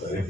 کریں۔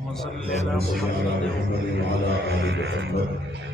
وصلی علی اللهم صل على محمد محمد وعلى آل محمد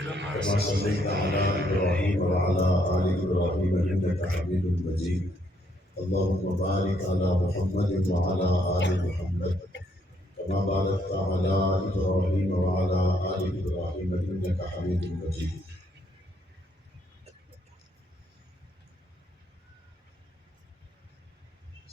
كما كما صليت على إبراهيم وعلى آل إبراهيم إنك حميد مجيد۔ اللهم بارك على محمد وعلى آل محمد كما باركت على إبراهيم وعلى آل إبراهيم إنك حميد مجيد۔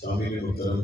سامعین محترم،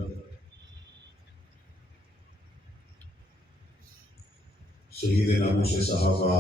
شہید ناموس صحابہ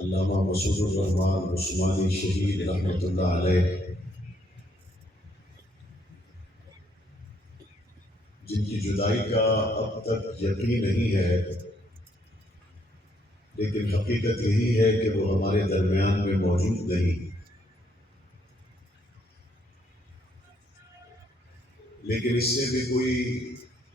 علامہ مسعود الرحمان عثمانی شہید رحمۃ اللہ علیہ، جن کی جدائی کا اب تک یقین نہیں ہے، لیکن حقیقت یہی ہے کہ وہ ہمارے درمیان میں موجود نہیں، لیکن اس سے بھی کوئی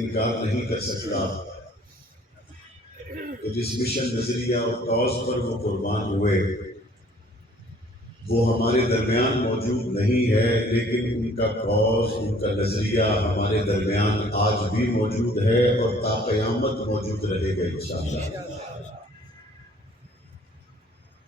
انکار نہیں کر سکتا کہ جس مشن، نظریہ اور کاز پر وہ قربان ہوئے وہ ہمارے درمیان موجود نہیں ہے، لیکن ان کا کاز، ان کا نظریہ ہمارے درمیان آج بھی موجود ہے اور تا قیامت موجود رہے گا انشاءاللہ۔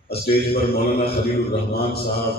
اسٹیج پر مولانا خلیل الرحمان صاحب،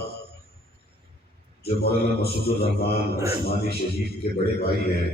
جو مولانا مسعود الرحمان عثمانی شہید کے بڑے بھائی ہیں،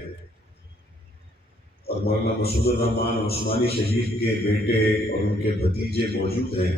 اور مولانا مسعود الرحمان عثمانی شہید کے بیٹے اور ان کے بھتیجے موجود ہیں۔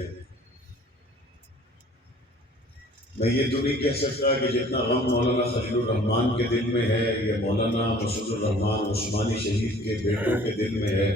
میں یہ تو نہیں کہہ سکتا کہ جتنا غم مولانا خلیل الرحمان کے دل میں ہے یا مولانا مسعود الرحمان عثمانی شہید کے بیٹوں کے دل میں ہے،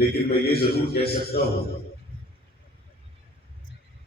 لیکن میں یہ ضرور کہہ سکتا ہوں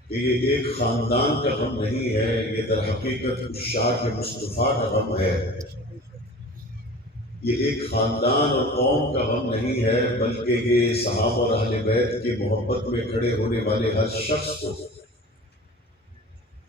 کہ یہ ایک خاندان کا غم نہیں ہے، یہ در حقیقت عشاق مصطفیٰ کا غم ہے۔ یہ ایک خاندان اور قوم کا غم نہیں ہے، بلکہ یہ صحابہ اور اہل بیت کی محبت میں کھڑے ہونے والے ہر شخص کو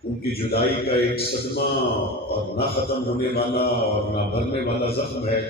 ان کی جدائی کا ایک صدمہ اور نہ ختم ہونے والا اور نہ بھرنے والا زخم ہے۔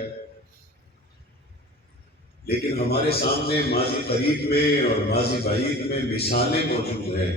لیکن ہمارے سامنے ماضی قریب میں اور ماضی بعید میں مثالیں موجود ہیں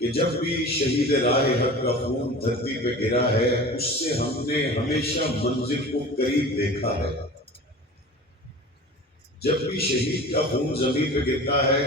کہ جب بھی شہید راہ حق کا خون دھرتی پہ گرا ہے، اس سے ہم نے ہمیشہ منزل کو قریب دیکھا ہے۔ جب بھی شہید کا خون زمین پہ گرتا ہے،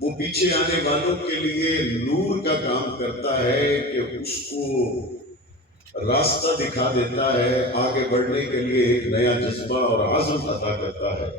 وہ پیچھے آنے والوں کے لیے نور کا کام کرتا ہے کہ اس کو راستہ دکھا دیتا ہے، آگے بڑھنے کے لیے ایک نیا جذبہ اور عزم عطا کرتا ہے۔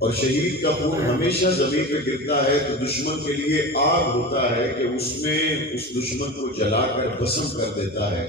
اور شہید کا خون ہمیشہ زمین پہ گرتا ہے تو دشمن کے لیے آگ ہوتا ہے کہ اس میں اس دشمن کو جلا کر بھسم کر دیتا ہے۔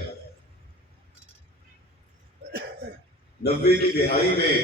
90 کی دہائی میں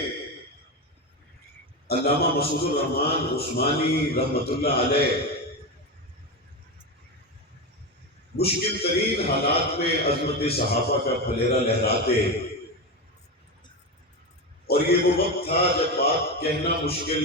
علامہ مسعود الرحمان عثمانی رحمۃ اللہ علیہ مشکل ترین حالات میں عظمت صحابہ کا پھلیرا لہراتے، اور یہ وہ وقت تھا جب بات کہنا مشکل،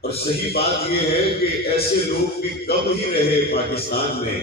اور صحیح بات یہ ہے کہ ایسے لوگ بھی کم ہی رہے پاکستان میں۔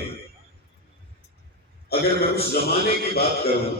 اگر میں اس زمانے کی بات کروں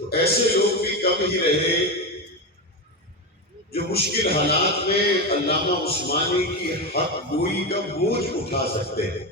تو ایسے لوگ بھی کم ہی رہے جو مشکل حالات میں علامہ عثمانی کی حق گوئی کا بوجھ اٹھا سکتے ہیں۔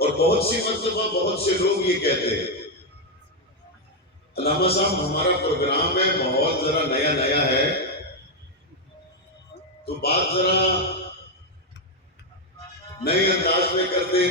اور بہت سی مرتبہ بہت سے لوگ یہ کہتے ہیں، علامہ صاحب ہمارا پروگرام ہے، ماحول ذرا نیا نیا ہے تو بات ذرا نئے انداز میں کر دے۔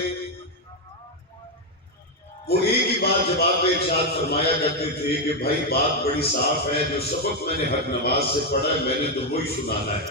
وہ ایک ہی بات جواب میں ارشاد فرمایا کرتے تھے کہ بھائی بات بڑی صاف ہے، جو سبق میں نے حق نواز سے پڑھا ہے میں نے تو وہی سنانا ہے،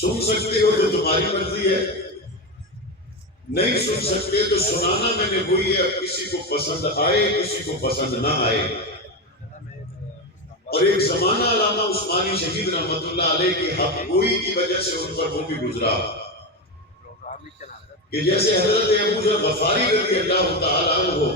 سن سکتے ہو تو تمہاری مرضی ہے، نہیں سن سکتے تو سنانا میں نے وہی ہے، کسی کو پسند آئے کسی کو پسند نہ آئے۔ اور ایک زمانہ علامہ عثمانی شہید رحمۃ اللہ علیہ کی حق گوئی کی وجہ سے ان پر وہ بھی گزرا کہ جیسے حضرت ابو ذر غفاری رضی اللہ تعالیٰ عنہ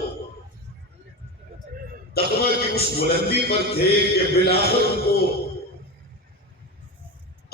تقویٰ کی اس بلندی پر تھے کہ بالآخر ان کو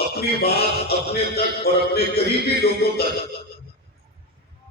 اپنی بات اپنے تک اور اپنے قریبی لوگوں تک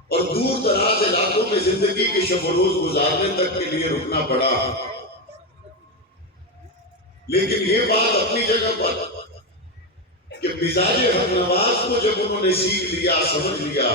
اور دور دراز علاقوں میں زندگی کے شب و روز گزارنے تک کے لیے رکنا پڑا، لیکن یہ بات اپنی جگہ پر کہ مزاج ہم نواز کو جب انہوں نے سیکھ لیا، سمجھ لیا،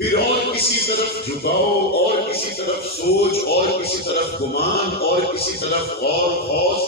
پھر اور کسی طرف جھکاؤ، اور کسی طرف سوچ، اور کسی طرف گمان، اور کسی طرف غور خوض،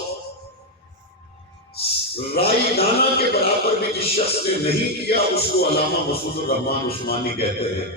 رائی دانا کے برابر بھی جس شخص نے نہیں کیا اس کو علامہ مسعود الرحمان عثمانی کہتے ہیں۔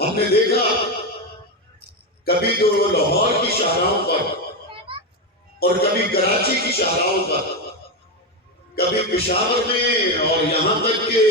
ہم نے دیکھا کبھی تو لاہور کی شاہراہوں پر اور کبھی کراچی کی شاہراہوں پر، کبھی پشاور میں، اور یہاں تک کہ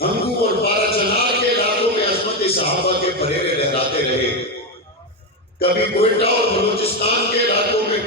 ہنگو اور بارہ چنار کے علاقوں میں عظمت صحابہ کے پھریرے لہراتے رہے، کبھی کوئٹہ اور بلوچستان کے علاقوں میں،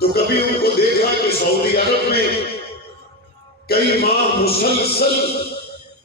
تو کبھی ان کو دیکھا کہ سعودی عرب میں کئی ماہ مسلسل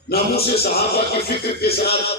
ناموس صحابہ کی فکر کے ساتھ،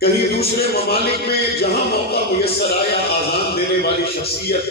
کہیں دوسرے ممالک میں جہاں موقع میسر آیا آذان دینے والی شخصیت،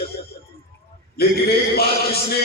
لیکن ایک بات جس نے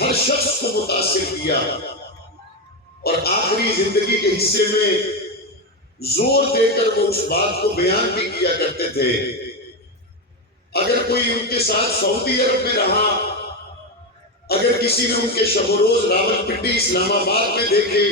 ہر شخص کو متاثر کیا اور آخری زندگی کے حصے میں زور دے کر وہ اس بات کو بیان بھی کیا کرتے تھے، اگر کوئی ان کے ساتھ سعودی عرب میں رہا، اگر کسی نے ان کے شب و روز راولپنڈی اسلام آباد میں دیکھے،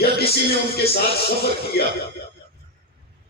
یا کسی نے ان کے ساتھ سفر کیا،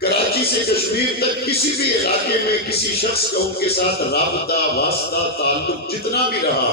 کراچی سے کشمیر تک کسی بھی علاقے میں کسی شخص کا ان کے ساتھ رابطہ، واسطہ، تعلق جتنا بھی رہا،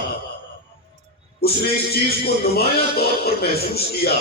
اس نے اس چیز کو نمایاں طور پر محسوس کیا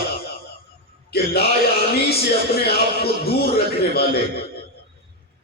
کہ لا یعنی سے اپنے آپ کو دور رکھنے والے،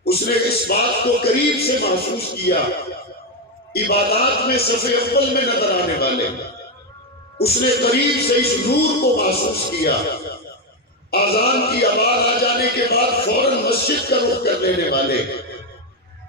اس نے اس بات کو قریب سے محسوس کیا، عبادات میں صف اول میں نظر آنے والے، اس نے قریب سے اس نور کو محسوس کیا، اذان کی آواز آ جانے کے بعد فوراً مسجد کا رخ کر لینے والے،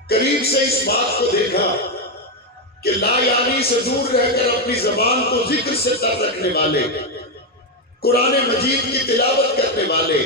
قریب سے اس بات کو دیکھا کہ لا یعنی سے دور رہ کر اپنی زبان کو ذکر سے تر رکھنے والے، قرآن مجید کی تلاوت کرنے والے،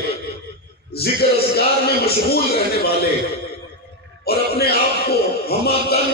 ذکر اذکار میں مشغول رہنے والے، اور اپنے آپ کو ہمہ تن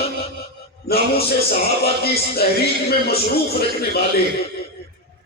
ناموس صحابہ کی اس تحریک میں مصروف رکھنے والے،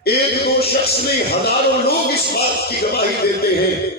ایک دو شخص نہیں ہزاروں لوگ اس بات کی گواہی دیتے ہیں،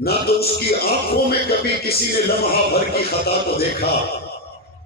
نہ تو اس کی آنکھوں میں کبھی کسی نے لمحہ بھر کی خطا کو دیکھا،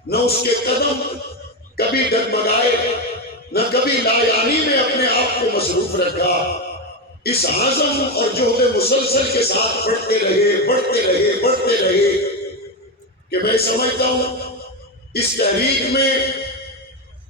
نہ اس کے قدم کبھی ڈگمگائے، نہ کبھی لا یعنی میں اپنے آپ کو مصروف رکھا، اس عزم اور جہد مسلسل کے ساتھ بڑھتے رہے کہ میں سمجھتا ہوں اس تحریک میں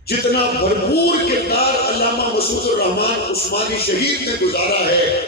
جتنا بھرپور کردار علامہ مسعود الرحمان عثمانی شہید نے گزارا ہے،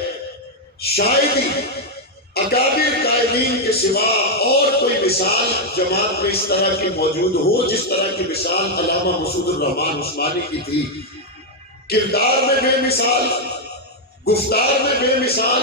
شاید ہی اکابر قائدین کے سوا اور کوئی مثال جماعت میں اس طرح کی موجود ہو جس طرح کی مثال علامہ مسعود الرحمان عثمانی کی تھی۔ کردار میں بے مثال، گفتار میں بے مثال،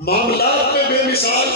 معاملات میں بے مثال،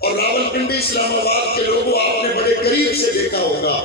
اور راولپنڈی اسلام آباد کے لوگوں آپ نے بڑے قریب سے دیکھا ہوگا،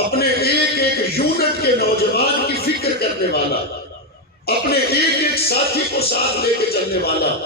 اپنے ایک ایک یونٹ کے نوجوان کی فکر کرنے والا، اپنے ایک ایک ساتھی کو ساتھ لے کے چلنے والا،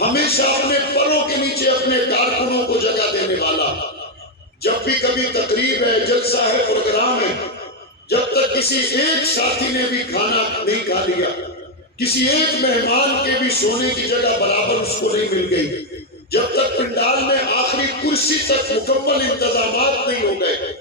ہمیشہ اپنے پروں کے نیچے اپنے کارکنوں کو جگہ دینے والا، جب بھی کبھی تقریب ہے، جلسہ ہے، پروگرام ہے، جب تک کسی ایک ساتھی نے بھی کھانا نہیں کھا لیا، کسی ایک مہمان کے بھی سونے کی جگہ برابر اس کو نہیں مل گئی، جب تک پنڈال میں آخری کرسی تک مکمل انتظامات نہیں ہو گئے،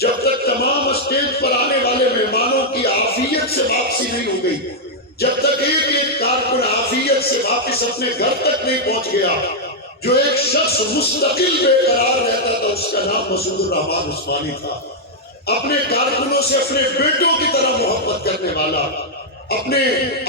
جب تک تمام اسٹیج پر آنے والے مہمانوں کی عافیت سے واپسی نہیں ہو گئی، جب تک ایک ایک کارکن عافیت سے واپس اپنے گھر تک نہیں پہنچ گیا، جو ایک شخص مستقل بے قرار رہتا تھا اس کا نام مسعود الرحمان عثمانی تھا، اپنے کارکنوں سے اپنے بیٹوں کی طرح محبت کرنے والا، اپنے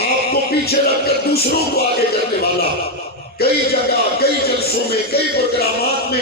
آپ کو پیچھے رکھ کر دوسروں کو آگے کرنے والا، کئی جگہ، کئی جلسوں میں، کئی پروگرامات میں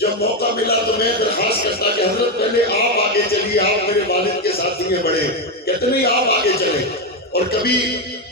جب موقع ملا تو میں درخواست کرتا کہ حضرت پہلے آپ آگے چلیے، آپ میرے والد کے ساتھی ہیں بڑے، کہتے نہیں آپ آگے چلیں، اور کبھی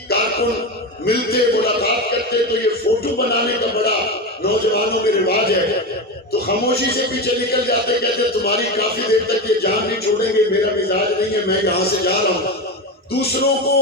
کارکن ملتے ملاقات کرتے تو یہ فوٹو بنانے کا بڑا نوجوانوں میں رواج ہے، تو خاموشی سے پیچھے نکل جاتے، کہتے تمہاری کافی دیر تک یہ جان نہیں چھوڑیں گے، میرا مزاج نہیں ہے، میں یہاں سے جا رہا ہوں۔ دوسروں کو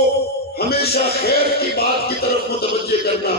ہمیشہ خیر کی بات کی طرف متوجہ کرنا،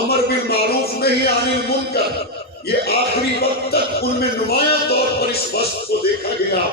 امر بالمعروف نہیں عن المنکر، یہ آخری وقت تک ان میں نمایاں طور پر اس وصف کو دیکھا گیا۔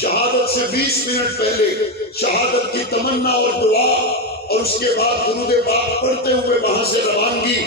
شہادت سے 20 منٹ پہلے شہادت کی تمنا اور دعا، اور اس کے بعد درود پاک پڑھتے ہوئے وہاں سے روانگی،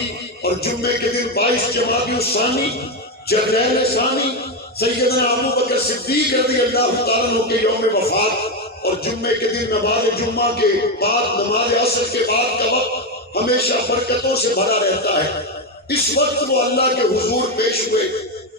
اور جمعے کے دن 22 جمادی الثانی، جرنیل ثانی، سیدنا ابو بکر صدیق رضی اللہ تعالیٰ عنہ کے یوم وفات اور جمعے کے دن نماز جمعہ کے بعد نماز عصر کے بعد کا وقت ہمیشہ برکتوں سے بھرا رہتا ہے. اس وقت وہ اللہ کے حضور پیش ہوئے.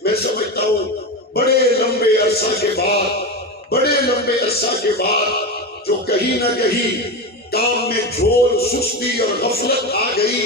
میں سمجھتا ہوں بڑے لمبے عرصہ کے بعد جو کہیں نہ کہیں کام میں جھول سستی اور غفلت آ گئی،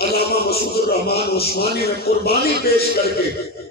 علامہ مسعود الرحمان عثمانی نے قربانی پیش کر کے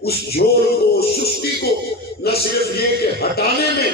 اس جھول کو سستی کو نہ صرف یہ کہ ہٹانے میں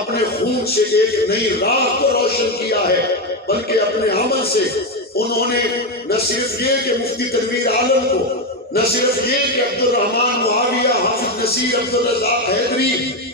اپنے خون سے ایک نئی راہ کو روشن کیا ہے، بلکہ اپنے عمل سے انہوں نے نہ صرف یہ کہ مفتی تنویر عالم کو، نہ صرف یہ کہ عبد الرحمان معاویہ، حافظ نصیر، عبد الرزاق حیدری،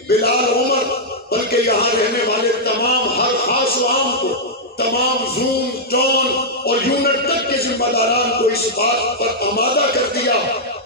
بلال عمر، بلکہ یہاں رہنے والے تمام ہر خاص و عام کو، تمام زون، ٹون اور یونٹ تک کے ذمہ داران کو اس بات پر آمادہ کر دیا،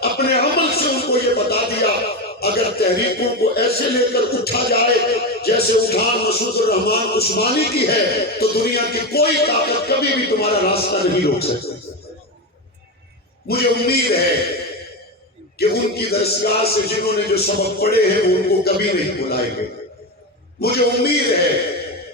اپنے عمل سے ان کو یہ بتا دیا اگر تحریکوں کو ایسے لے کر اٹھا جائے جیسے اٹھان مسعود الرحمان عثمانی کی ہے تو دنیا کی کوئی طاقت کبھی بھی تمہارا راستہ نہیں روک سکتی. مجھے امید ہے کہ ان کی درسگاہ سے جنہوں نے جو سبق پڑھے ہیں وہ ان کو کبھی نہیں بھلائیں گے. مجھے امید ہے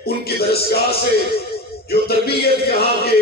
ان کی درسگاہ سے جو تربیت یہاں کے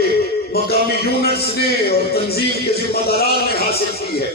مقامی یونٹس نے اور تنظیم کے ذمہ داران نے حاصل کی ہے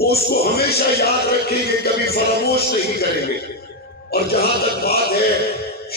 وہ اس کو ہمیشہ یاد رکھیں گے، کبھی فراموش نہیں کریں گے. اور جہاں تک بات ہے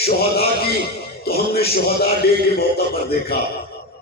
شہداء کی، تو ہم نے شہداء ڈے کے موقع پر دیکھا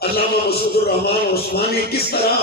علامہ مسعود الرحمان عثمانی کس طرح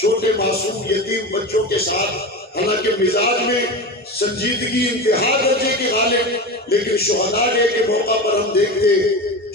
چھوٹے معصوم یتیم بچوں کے ساتھ، حالانکہ مزاج میں سنجیدگی انتہا درجے کی غالب، لیکن شہداء ڈے کے موقع پر ہم دیکھتے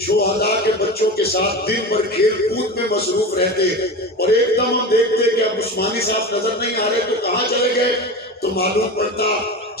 شہداء کے بچوں کے ساتھ دن بھر کھیل کود میں مصروف رہتے، اور ایک دم ہم دیکھتے کہ اب عثمانی صاحب نظر نہیں آ رہے تو کہاں چلے گئے، تو معلوم پڑتا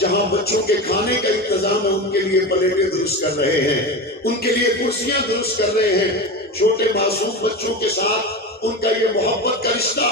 جہاں بچوں کے کھانے کا انتظام ہے ان کے لیے پلیٹیں درست کر رہے ہیں، ان کے لیے کرسیاں درست کر رہے ہیں. چھوٹے معصوم بچوں کے ساتھ ان کا یہ محبت کا رشتہ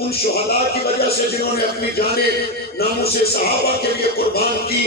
ان شہداء کی وجہ سے جنہوں نے اپنی جانیں ناموس صحابہ کے لیے قربان کی.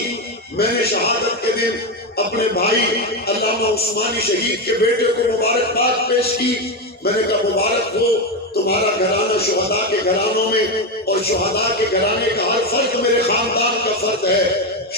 میں نے شہادت کے دن اپنے بھائی علامہ عثمانی شہید کے بیٹے کو مبارکباد پیش کی. میں نے کہا مبارک ہو تمہارا گھرانہ شہداء کے گھرانوں میں، اور شہداء کے گھرانے کا ہر فرد میرے خاندان کا فرد ہے.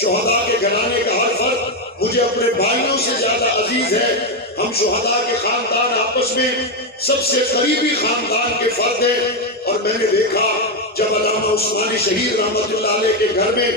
شہداء کے گھرانے کا ہر فرد مجھے اپنے بھائیوں سے زیادہ عزیز ہے. ہم شہداء کے خاندان آپس میں سب سے قریبی خاندان کے فرد ہیں. اور میں نے دیکھا جب علامہ عثمانی شہید رحمت اللہ علیہ کے گھر میں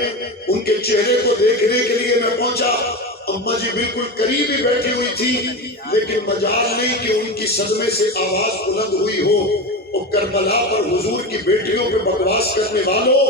ان کے چہرے کو دیکھنے کے لیے میں پہنچا، اماں جی بالکل قریب ہی بیٹھی ہوئی تھی، لیکن مجال نہیں کہ ان کی صدمے سے آواز بلند ہوئی ہو. اور کربلا پر حضور کی بیٹیوں پہ بکواس کرنے والوں،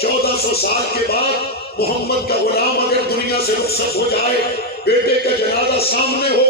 1400 سال کے بعد محمد کا غلام اگر دنیا سے رخصت ہو جائے، بیٹے کا جنازہ سامنے ہو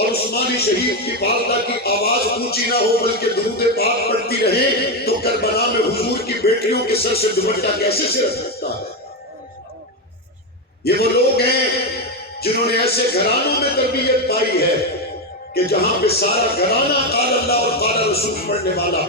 اور عثمانی شہید کی والدہ کی آواز اونچی نہ ہو بلکہ درود پاک پڑھتی رہے، تو کربلا میں حضور کی بیٹیوں کے سر سے دوپٹہ کیسے سر سکتا ہے؟ یہ وہ لوگ ہیں جنہوں نے ایسے گھرانوں میں تربیت پائی ہے کہ جہاں پہ سارا گھرانہ قال اللہ اور قال رسول پڑھنے والا.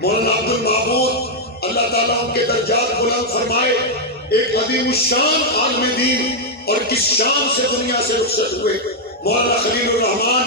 مولانا عبد المعبود اللہ تعالیٰ ان کے درجات بلند فرمائے، ایک عظیم الشان عالم دین، اور کس شان سے دنیا سے رخصت ہوئے. مولانا خلیل الرحمان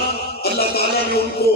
اللہ تعالیٰ نے ان کو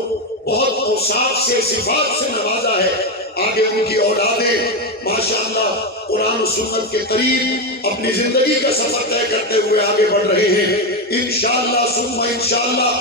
بہت اوصاف سے صفات سے نوازا ہے. آگے ان کی اولادیں ماشاءاللہ قرآن و سنت کے قریب اپنی زندگی کا سفر طے کرتے ہوئے آگے بڑھ رہے ہیں. انشاءاللہ ثم انشاءاللہ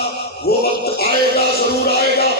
وہ وقت آئے گا، ضرور آئے گا،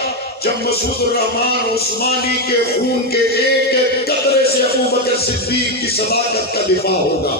جب مسعود الرحمان عثمانی کے خون کے ایک ایک قطرے سے ابو بکر صدیق کی صداقت کا دفاع ہوگا.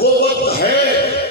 وہ وقت ہے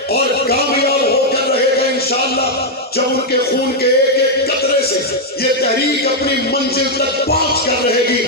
اور کامیاب ہو کر رہے گا انشاءاللہ جب ان کے خون کے ایک ایک قطرے سے یہ تحریک اپنی منزل تک پہنچ کر رہے گی.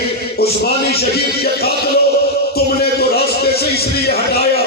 عثمانی شہید کے قاتلوں، تم نے تو راستے سے اس لیے ہٹایا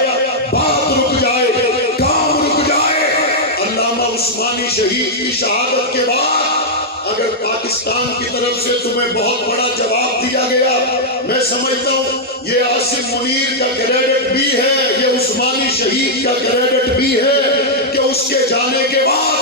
بات رک جائے، کام رک جائے. علامہ عثمانی شہید کی شہادت کے بعد اگر پاکستان کی طرف سے تمہیں بہت بڑا جواب دیا گیا، میں سمجھتا ہوں یہ عاصم منیر کا کریڈٹ بھی ہے، یہ عثمانی شہید کا کریڈٹ بھی ہے کہ اس کے جانے کے بعد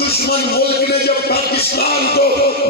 دشمن ملک نے جب پاکستان کو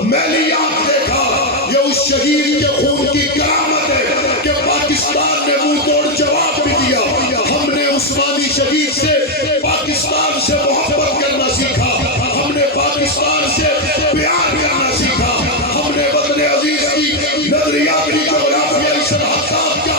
میلی آنکھ دیکھا، یہ اس شہید کے خون کی کرامت ہے کہ پاکستان نے منہ توڑ جواب بھی دیا. ہم نے عثمانی شہید سے پاکستان سے محبت کرنا سیکھا، ہم نے پاکستان سے پیار کرنا سیکھا، ہم نے وطن عزیز کی نظریاتی جغرافیائی شناخت کا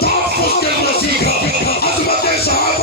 تحفظ کرنا سیکھا، عظمت صحابہ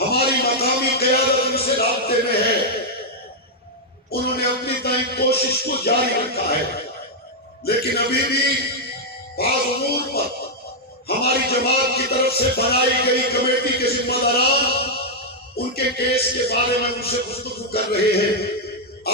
ہماری مقامی قیادت ان سے رابطے میں ہے، انہوں نے اپنی تائیں کوشش کو جاری رکھا ہے، لیکن ابھی بھی بعض امور پر ہماری جماعت کی طرف سے بنائی گئی کمیٹی کے ذمہ داران ان کے کیس کے بارے میں ان سے گفتگو کر رہے ہیں۔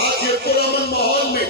آج یہ پرامن ماحول میں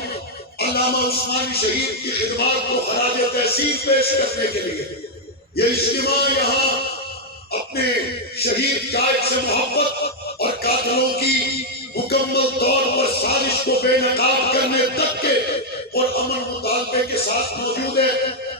علامہ عثمانی شہید کی خدمات کو خراج تحسین پیش کرنے کے لیے یہ اجتماع یہاں اپنے شہید قائد سے محبت اور قاتلوں کی مکمل طور پر سازش کو بے نقاب کرنے تک کے اور امن مطالبے کے ساتھ موجود ہے،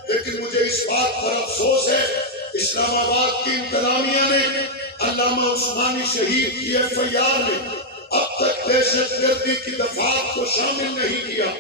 لیکن مجھے اس بات پر افسوس ہے اسلام آباد کی انتظامیہ نے علامہ عثمانی شہید کی FIR میں اب تک دہشت گردی کی دفعات کو شامل نہیں کیا۔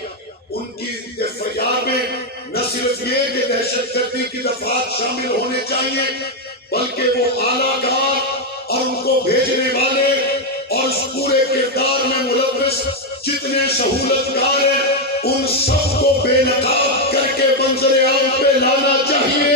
ان کی FIR میں نہ صرف یہ کہ دہشت گردی کی دفعات شامل ہونے چاہیے، بلکہ وہ اعلیٰ کار اور ان کو بھیجنے والے اور اس پورے کردار میں ملوث جتنے سہولت کار ہیں ان سب کو بے نقاب کر کے منظر عام پہ لانا چاہیے۔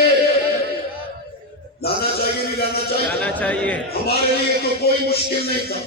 لانا چاہیے نہیں لانا چاہیے؟ لانا چاہیے۔ ہمارے لیے تو کوئی مشکل نہیں تھا،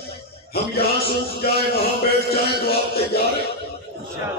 ہم یہاں سے اٹھ جائیں وہاں بیٹھ جائیں تو آپ تیار ہیں؟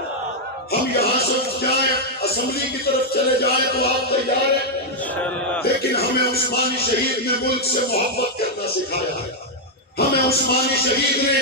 ہم یہاں سے اٹھ جائیں اسمبلی کی طرف چلے جائیں تو آپ تیار ہیں؟ لیکن ہمیں عثمانی شہید نے ملک سے محبت کرنا سکھایا ہے، ہمیں عثمانی شہید نے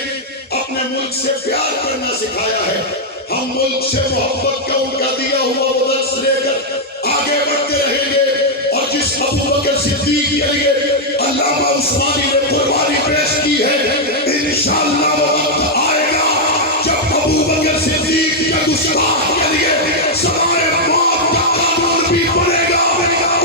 اپنے ملک سے پیار کرنا سکھایا ہے۔ ہم ملک سے محبت کا ان کا دیا ہوا وہ درس لے کر آگے بڑھتے رہیں گے، اور جس ابو بکر صدیق کے لیے علامہ عثمانی نے قربانی پیش کی ہے، انشاءاللہ وہ وقت آئے گا جب ابو بکر صدیق کے گستاخ کے لیے سزائے موت کا قانون بھی بنے گا۔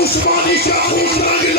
عثمانی کا خون رنگ